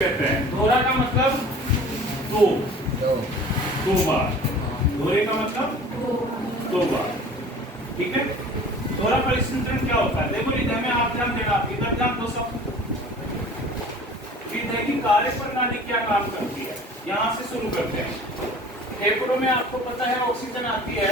कहते हैं। दोहरा का मतलब दो दो बार। दोहरे का मतलब दो बार। ठीक है। दोहरा परिसंचरण क्या होता है? देखो हृदय में आप ध्यान देना, इधर ध्यान दो सब। हृदय की कार्य प्रणाली क्या काम करती है, यहाँ से शुरू करते हैं। फेफड़ों में आपको पता है ऑक्सीजन आती है,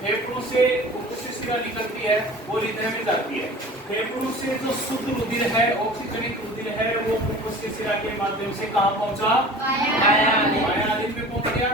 फेफड़ों से उपसे शिरा निकलती है, वो हृदय में जाती है। फेफड़ों से जो शुद्ध रुधिर है, ऑक्सीजनिक रुधिर है, वो उपसे शिरा के माध्यम से कहाँ पहुंचा? बायां आलिन में पहुंच गया।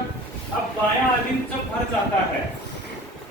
अब बायां आलिन जब भर जाता है,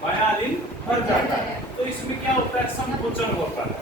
बायां आलिन भर जाता है, तो इसमें क्या होता है? संकोचन होता है।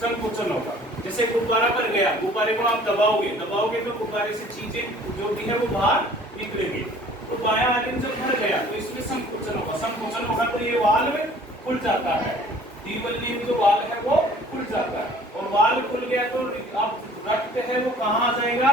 संकोचन होगा। जैसे गुब्बारा भर गया, गुब्बारे को आप दबाओगे तो गुब्बारे से चीजें जो भी है वो बाहर निकलेगी। तो बायां आलिन जब भर गया तो इसमें संकोचन होगा। संकोचन होगा तो ये वाल्व खुल जाता है, दीवलिन जो वाल्व है वो खुल जाता है, और वाल्व खुल गया तो अब रक्त है वो कहाँ आ जाएगा?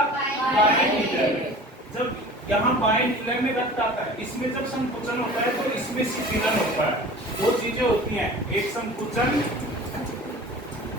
बाएं नीले में। जब यहाँ बाएं नीले में रक्त आता है, इसमें जब संकोचन होता है तो इसमें शिथिलन होता है। दो चीजें होती हैं, एक संकुचन,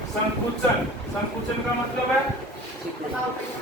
संकुचन का मतलब है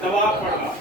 दबाव पड़ना,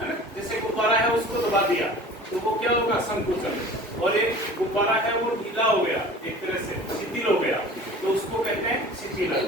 है ना? जैसे गुब्बारा है उसको दबा दिया तो वो क्या होगा? संकुचन। और एक गुब्बारा है वो ढीला हो गया, एक तरह से शिथिल हो गया, तो उसको कहते हैं शिथिलन।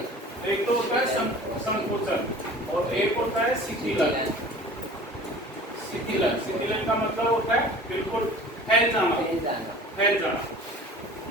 एक तो होता है संकुचन और एक होता है शिथिलन। शिथिलन का मतलब होता है बिल्कुल फैल जाना।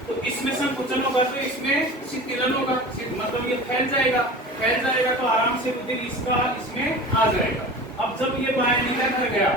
तो इसमें संकुचन होगा तो इसमें शिथिलन होगा, मतलब ये फैल जाएगा तो आराम से रुधिर इसका इसमें आ जाएगा। अब जब ये बाएं नीला भर गया,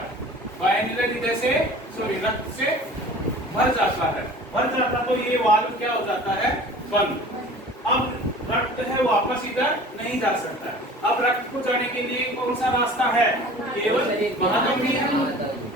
बाएं नीला हृदय से रक्त से भर जाता तो ये वाल्व क्या हो जाता है? बंद। अब रक्त है वापस इधर नहीं जा सकता है। अब रक्त को जाने के लिए कौन सा रास्ता है? केवल महाधमनी है।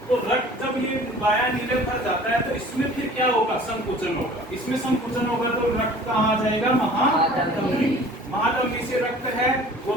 तो रक्त जब ये बायां नीले भर जाता है तो इसमें फिर क्या होगा? संकुचन होगा। इसमें संकुचन होगा तो रक्त कहाँ आ जाएगा? महाधमनी। महाधमनी से रक्त है वो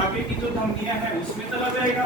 आगे की जो धमनियां हैं उसमें चला जाएगा,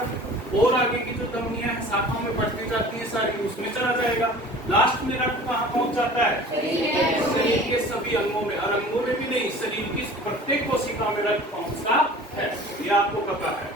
और आगे की जो धमनियां हैं शाखाओं में बढ़ती जाती है सारी, उसमें चला जाएगा। लास्ट में रक्त कहाँ पहुंच जाता है? शरीर के सभी अंगों में, और अंगों में भी नहीं, शरीर की प्रत्येक कोशिका में रक्त पहुंचता है, ये आपको पता है।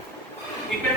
ठीक है।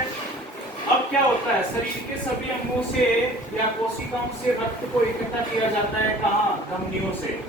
अब क्या होता है? शरीर के सभी अंगों से या कोशिकाओं से रक्त को इकट्ठा किया जाता है कहाँ? धमनियों से।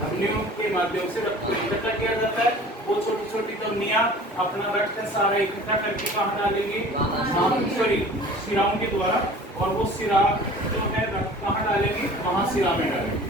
धमनियों के माध्यम से रक्त को इकट्ठा किया जाता है। वो छोटी छोटी धमनियां अपना रक्त सारा इकट्ठा करके कहाँ डालेंगी? शिराओं के द्वारा, और वो शिरा जो है रक्त कहाँ डालेंगी? महाशिरा में डालेंगी।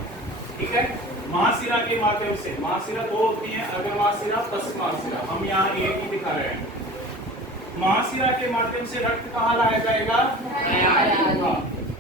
ठीक है। महाशिरा के माध्यम से, महाशिरा दो होती है, अग्र महाशिरा, पश्च महाशिरा, हम यहाँ एक ही दिखा रहे हैं। महाशिरा के माध्यम से रक्त कहाँ लाया जाएगा?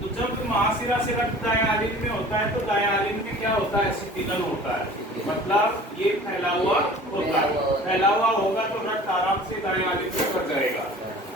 तो जब महाशिरा से रक्त दायां आलिन में होता है तो दायां आलिन में क्या होता है? शिथिलन होता है, मतलब ये फैला हुआ होता है। फैला हुआ होगा तो रक्त आराम से दायां आलिन में भर जाएगा।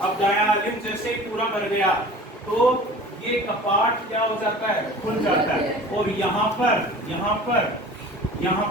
अब दायां आलिन जैसे ही पूरा भर गया तो ये कपाट क्या हो जाता है? खुल जाता है, और यहाँ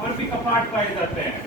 पर भी कपाट पाए जाते हैं,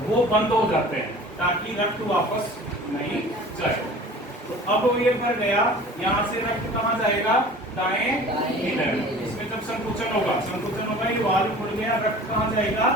वो बंद हो जाते हैं ताकि रक्त वापस नहीं जाए। तो अब ये भर गया, यहाँ से रक्त कहाँ जाएगा? दाएं नीले में। इसमें जब संकुचन होगा ये वाल्व खुल गया, रक्त कहाँ जाएगा?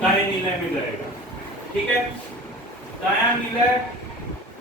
दाएं नीले में जाएगा। ठीक है। दायां नीला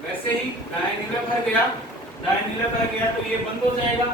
वैसे ही दाएं नीला भर गया तो ये बंद हो जाएगा,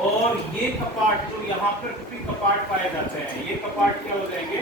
और ये कपाट जो यहाँ पर भी कपाट पाए जाते हैं, ये कपाट क्या हो जाएंगे?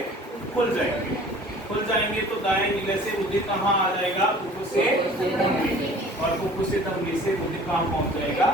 खुल जाएंगे तो दाएं नीले से रुधिर कहाँ आ जाएगा? फुफ्फुस से धमनी, और फुफ्फुस से धमनी से रुधिर कहाँ पहुंच जाएगा?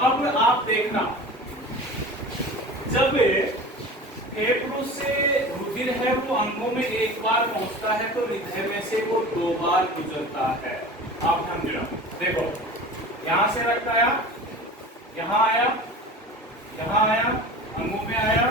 अब आप देखना, जब फेफड़ों से रुधिर है वो अंगों में एक बार पहुंचता है तो हृदय में से वो दो बार गुजरता है। आप ध्यान देना। देखो यहाँ से रक्त आया, यहाँ आया, अंगों में आया,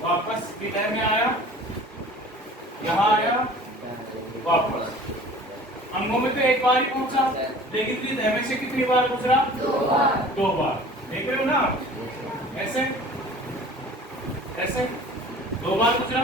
वापस हृदय में आया, यहाँ आया, वापस। अंगों में तो एक बार ही पहुंचा, लेकिन हृदय में से कितनी बार गुजरा? दो बार। देख रहे हो ना आप? ऐसे दो बार गुजरा,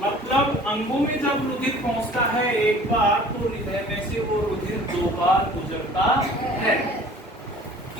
मतलब अंगों में जब रुधिर पहुंचता है एक बार तो हृदय में से वो रुधिर दो बार गुजरता है।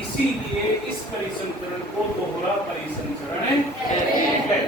इसीलिए इस परिसंचरण को दोहरा परिसंचरण है।